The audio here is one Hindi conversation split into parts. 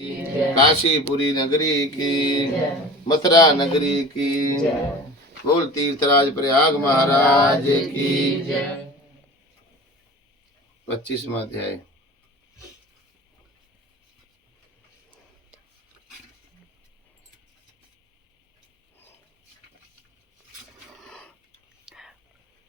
काशीपुरी नगरी की, मथुरा नगरी की, बोल तीर्थराज प्रयाग महाराज की। 25वां अध्याय।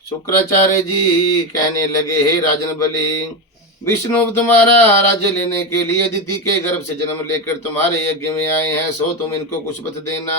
शुक्राचार्य जी कहने लगे, हे राजन बलि, विष्णु तुम्हारा राज्य लेने के लिए अदिति के गर्भ से जन्म लेकर तुम्हारे यज्ञ में आए हैं, सो तुम इनको कुछ पथ देना।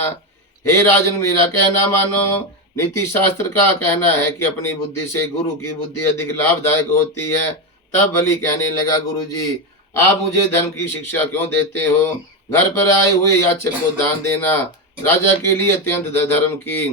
हे राजन, मेरा कहना मानो। नीति शास्त्र का कहना है कि अपनी बुद्धि से गुरु की बुद्धि अधिक लाभदायक होती है। तब बलि कहने लगा, गुरु जी, आप मुझे धर्म की शिक्षा क्यों देते हो? घर पर आए हुए याचक को दान देना राजा के लिए अत्यंत धर्म की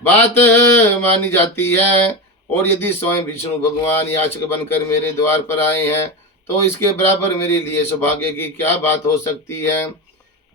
बात मानी जाती है, और यदि स्वयं विष्णु भगवान याचक बनकर मेरे द्वार पर आए हैं तो इसके बराबर मेरे लिए सौभाग्य की क्या बात हो सकती है।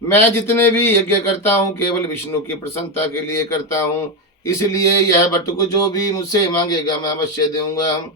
मैं जितने भी यज्ञ करता हूँ केवल विष्णु की प्रसन्नता के लिए करता हूँ, इसलिए यह बटुक जो भी मुझसे मांगेगा मैं अवश्य दूंगा।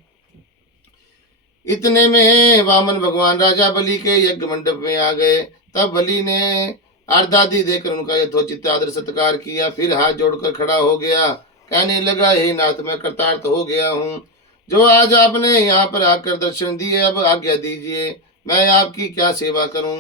इतने में वामन भगवान राजा बलि के यज्ञ मंडप में आ गए। तब बलि ने आर्दादी देकर उनका यथोचित आदर सत्कार किया, फिर हाथ जोड़कर खड़ा हो गया, कहने लगा, हे नाथ, मैं कृतार्थ हो गया हूँ जो आज आपने यहाँ पर आकर दर्शन दिए। अब आज्ञा दीजिए, मैं आपकी क्या सेवा करूं?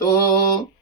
तो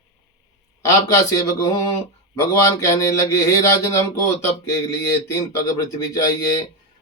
आपका सेवक हूँ। भगवान कहने लगे, हे राजन, हमको तप के लिए 3 पग पृथ्वी चाहिए।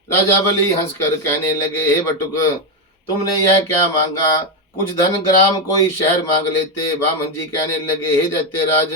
राजा बलि हंसकर कहने लगे, हे बटुक, तुमने यह क्या मांगा? कुछ धन ग्राम कोई शहर मांग लेते। वामन जी कहने लगे, हे दैत्यराज,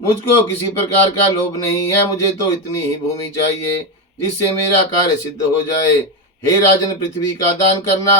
मुझको किसी प्रकार का लोभ नहीं है, मुझे तो इतनी ही भूमि चाहिए जिससे मेरा कार्य सिद्ध हो जाए। हे राजन, पृथ्वी का दान करना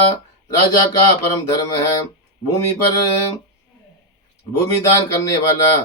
राजा का परम धर्म है। भूमि दान करने वाला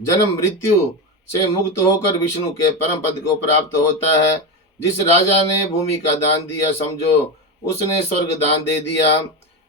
जन्म मृत्यु से मुक्त होकर विष्णु के परम पद को प्राप्त होता है। जिस राजा ने भूमि का दान दिया, समझो उसने स्वर्ग दान दे दिया।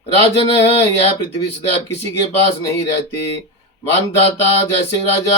राजन, यह पृथ्वी सदैव किसी के पास नहीं रहती। मानदाता जैसे राजा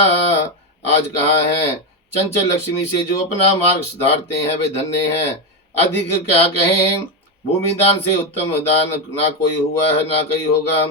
आज कहाँ हैं? चंचल लक्ष्मी से जो अपना मार्ग सुधारते हैं वे धन्य हैं। अधिक क्या कहें, भूमि दान से उत्तम दान ना कोई हुआ है ना कहीं होगा।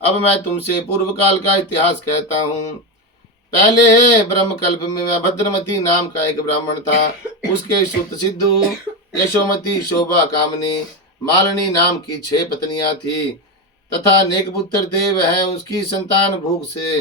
अब मैं तुमसे पूर्व काल का इतिहास कहता हूँ। पहले ब्रह्मकल्प में भद्रमती नाम का एक ब्राह्मण था। उसके सुत सिद्धू, यशोमती, शोभा, कामनी, मालिनी नाम की 6 पत्नियां थी तथा अनेक पुत्र थे। वह उसकी संतान भूख से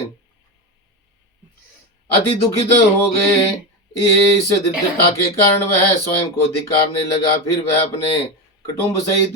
अति दुखित हो गए। इस दरिद्रता के कारण वह स्वयं को धिक्कारने लगा। फिर वह अपने कुटुंब सहित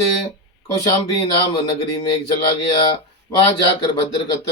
कौशाम्बी नाम नगरी में चला गया। वहां जाकर भद्रकत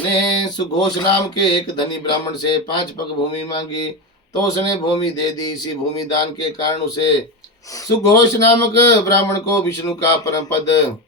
ने सुघोष नाम के एक धनी ब्राह्मण से 5 पग भूमि मांगी तो उसने भूमि दे दी। इसी भूमि दान के कारण उसे सुघोष नामक ब्राह्मण को विष्णु का परम पद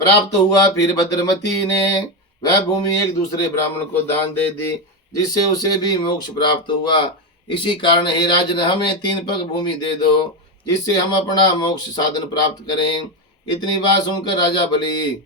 प्राप्त हुआ। फिर भद्रमती ने वह भूमि एक दूसरे ब्राह्मण को दान दे दी, जिससे उसे भी मोक्ष प्राप्त हुआ। इसी कारण हे राजन, हमें 3 पग भूमि दे दो, जिससे हम अपना मोक्ष साधन प्राप्त करें। इतनी बात सुनकर राजा बलि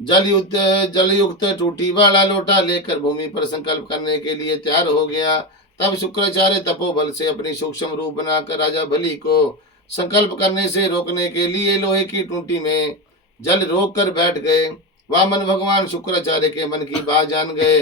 जलयुक्त टूटी वाला लोटा लेकर भूमि पर संकल्प करने के लिए तैयार हो गया। तब शुक्राचार्य तपोबल से अपनी सूक्ष्म रूप बनाकर राजा बलि को संकल्प करने से रोकने के लिए लोहे की टूटी में जल रोक कर बैठ गए। वामन भगवान शुक्राचार्य के मन की बात जान गए,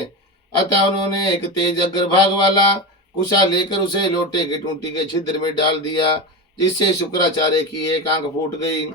अतः उन्होंने एक तेज अग्रभाग वाला कुशा लेकर उसे लोटे की टूटी के छिद्र में डाल दिया, जिससे शुक्राचार्य की एक आंख फूट गई।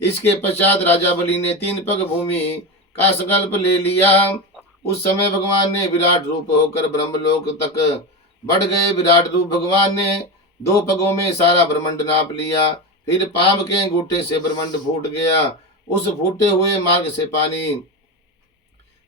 इसके पश्चात राजा बलि ने 3 पग भूमि का संकल्प ले लिया। उस समय भगवान ने विराट रूप होकर ब्रह्मलोक तक बढ़ गए। विराट रूप भगवान ने 2 पगों में सारा ब्रह्मांड नाप लिया। फिर पांव के अंगूठे से ब्रह्मांड फूट गया। उस फूटे हुए मार्ग से पानी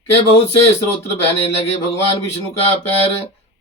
के बहुत से स्रोत बहने लगे। भगवान विष्णु का पैर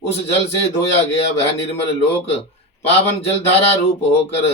उस जल से धोया गया। वह निर्मल लोक पावन जलधारा रूप होकर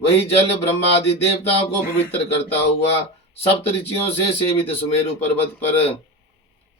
वही जल ब्रह्मा आदि देवताओं को पवित्र करता हुआ सप्त ऋषियों से सेवित सुमेरु पर्वत पर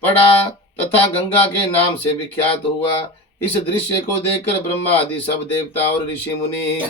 पड़ा तथा गंगा के नाम से विख्यात हुआ। इस दृश्य को देखकर ब्रह्मा आदि सब देवता और ऋषि मुनि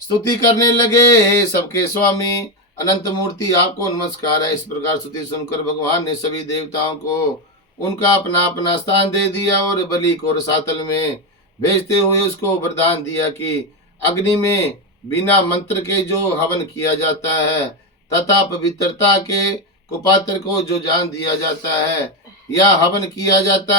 स्तुति करने लगे, हे सबके स्वामी अनंत मूर्ति, आपको नमस्कार है। इस प्रकार स्तुति सुनकर भगवान ने सभी देवताओं को उनका अपना अपना स्थान दे दिया और बलि को रसातल में भेजते हुए उसको वरदान दिया कि अग्नि में बिना मंत्र के जो हवन किया जाता है तथा पवित्रता के कुपात्र को जो जान दिया जाता है या हवन किया जाता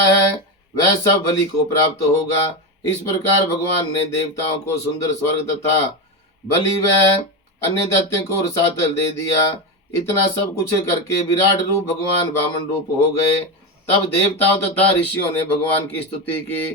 है वह सब बलि को प्राप्त होगा। इस प्रकार भगवान ने देवताओं को सुंदर स्वर्ग तथा बलि व अन्य दैत्यों को रसातल दे दिया। इतना सब कुछ करके विराट रूप भगवान वामन रूप हो गए। तब देवताओं तथा ऋषियों ने भगवान की स्तुति की।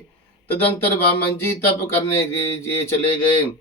तदंतर वामन जी तप करने के लिए चले गए।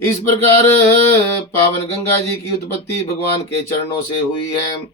इस प्रकार पावन गंगा जी की उत्पत्ति भगवान के चरणों से हुई है,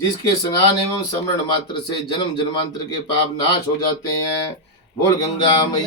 जिसके स्नान एवं स्मरण मात्र से जन्म जन्मांतर के पाप नाश हो जाते हैं। बोल गंगा मैया।